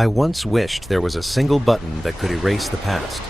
I once wished there was a single button that could erase the past.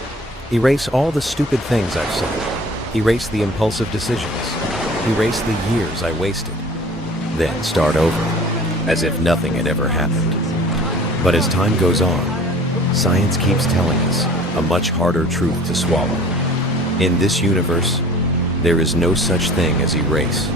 Erase all the stupid things I've said. Erase the impulsive decisions. Erase the years I wasted. Then start over, as if nothing had ever happened. But as time goes on, science keeps telling us a much harder truth to swallow. In this universe, there is no such thing as erase.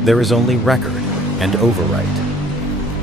There is only record and overwrite.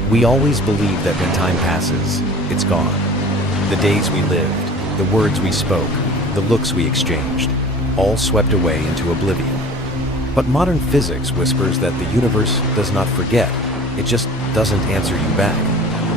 We always believe that when time passes, it's gone. The days we lived, the words we spoke, the looks we exchanged, all swept away into oblivion. But modern physics whispers that the universe does not forget, it just doesn't answer you back.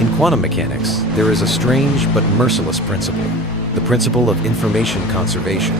In quantum mechanics, there is a strange but merciless principle, the principle of information conservation.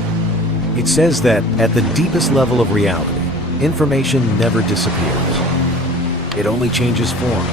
It says that at the deepest level of reality, information never disappears. It only changes form,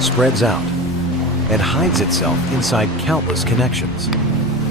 spreads out, and hides itself inside countless connections.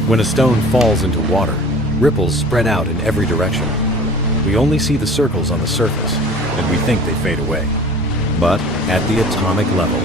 When a stone falls into water, ripples spread out in every direction. We only see the circles on the surface, and we think they fade away. But at the atomic level,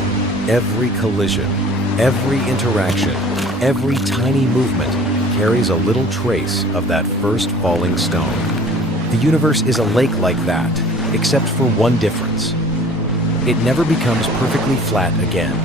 every collision, every interaction, every tiny movement carries a little trace of that first falling stone. The universe is a lake like that, except for one difference. It never becomes perfectly flat again.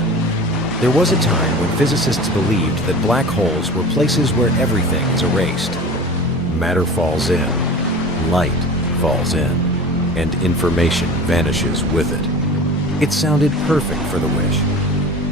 There was a time when physicists believed that black holes were places where everything is erased. Matter falls in, light falls in, and information vanishes with it. It sounded perfect for the wish.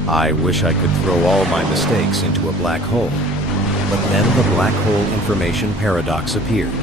I wish I could throw all my mistakes into a black hole. But then the black hole information paradox appeared,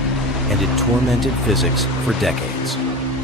and it tormented physics for decades.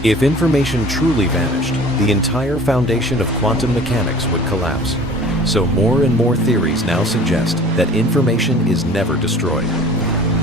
If information truly vanished, the entire foundation of quantum mechanics would collapse. So more and more theories now suggest that information is never destroyed.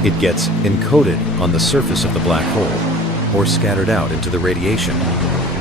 It gets encoded on the surface of the black hole, or scattered out into the radiation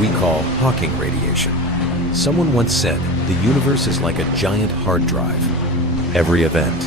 we call Hawking radiation. Someone once said the universe is like a giant hard drive. Every event,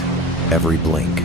every blink,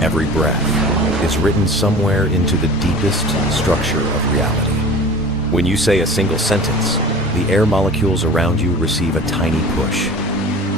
every breath is written somewhere into the deepest structure of reality. When you say a single sentence, the air molecules around you receive a tiny push.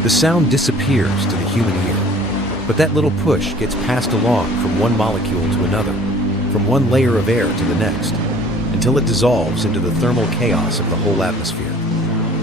The sound disappears to the human ear, but that little push gets passed along from one molecule to another, from one layer of air to the next, until it dissolves into the thermal chaos of the whole atmosphere.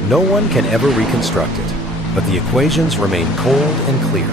No one can ever reconstruct it, but the equations remain cold and clear.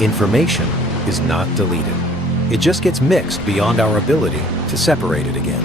Information is not deleted. It just gets mixed beyond our ability to separate it again.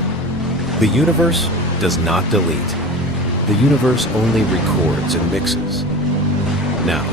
The universe does not delete. The universe only records and mixes. Now,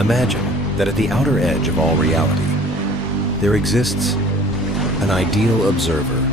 imagine that at the outer edge of all reality, there exists an ideal observer.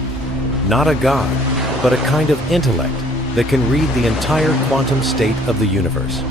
Not a god, but a kind of intellect that can read the entire quantum state of the universe.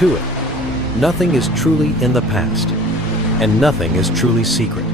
To it, nothing is truly in the past, and nothing is truly secret.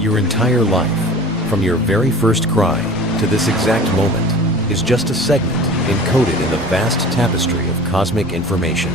Your entire life, from your very first cry to this exact moment, is just a segment encoded in the vast tapestry of cosmic information.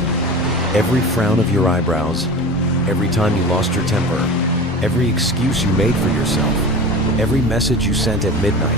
Every frown of your eyebrows, every time you lost your temper, every excuse you made for yourself, every message you sent at midnight,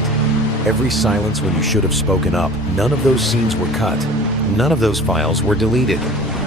every silence when you should have spoken up, none of those scenes were cut. None of those files were deleted.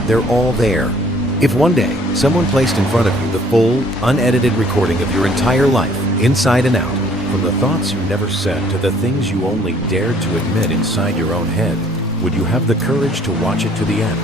They're all there. If one day someone placed in front of you the full, unedited recording of your entire life, inside and out, from the thoughts you never said to the things you only dared to admit inside your own head, would you have the courage to watch it to the end?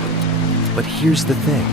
But here's the thing.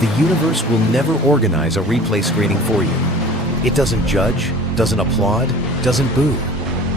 The universe will never organize a replay screening for you. It doesn't judge, doesn't applaud, doesn't boo.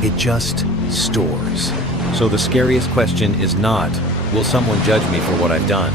It just stores. So the scariest question is not, will someone judge me for what I've done?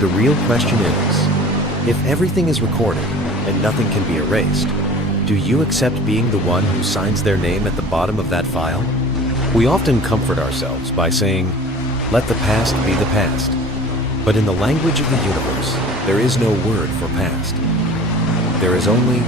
The real question is, if everything is recorded and nothing can be erased, do you accept being the one who signs their name at the bottom of that file? We often comfort ourselves by saying, let the past be the past. But in the language of the universe, there is no word for past. There is only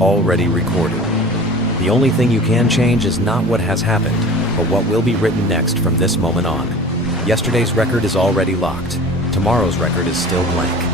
already recorded. The only thing you can change is not what has happened, but what will be written next from this moment on. Yesterday's record is already locked. Tomorrow's record is still blank.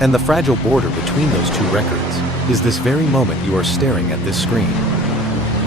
And the fragile border between those two records is this very moment you are staring at this screen.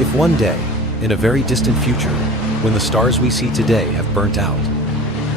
If one day, in a very distant future, when the stars we see today have burnt out,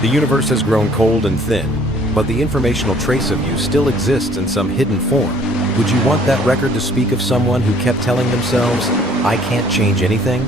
the universe has grown cold and thin, but the informational trace of you still exists in some hidden form. Would you want that record to speak of someone who kept telling themselves, "I can't change anything"?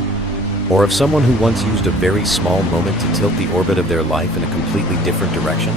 Or of someone who once used a very small moment to tilt the orbit of their life in a completely different direction?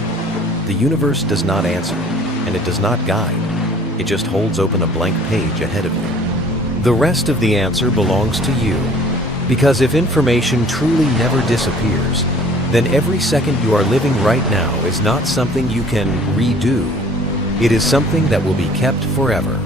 The universe does not answer, and it does not guide. It just holds open a blank page ahead of you. The rest of the answer belongs to you. Because if information truly never disappears, then every second you are living right now is not something you can redo. It is something that will be kept forever.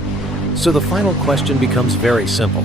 So the final question becomes very simple.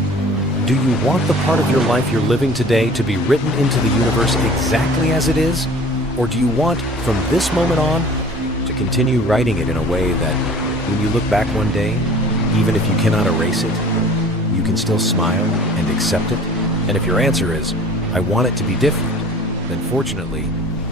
Do you want the part of your life you're living today to be written into the universe exactly as it is? Or do you want, from this moment on, to continue writing it in a way that, when you look back one day, even if you cannot erase it, you can still smile and accept it? And if your answer is, "I want it to be different," then fortunately,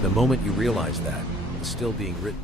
the moment you realize that is still being written.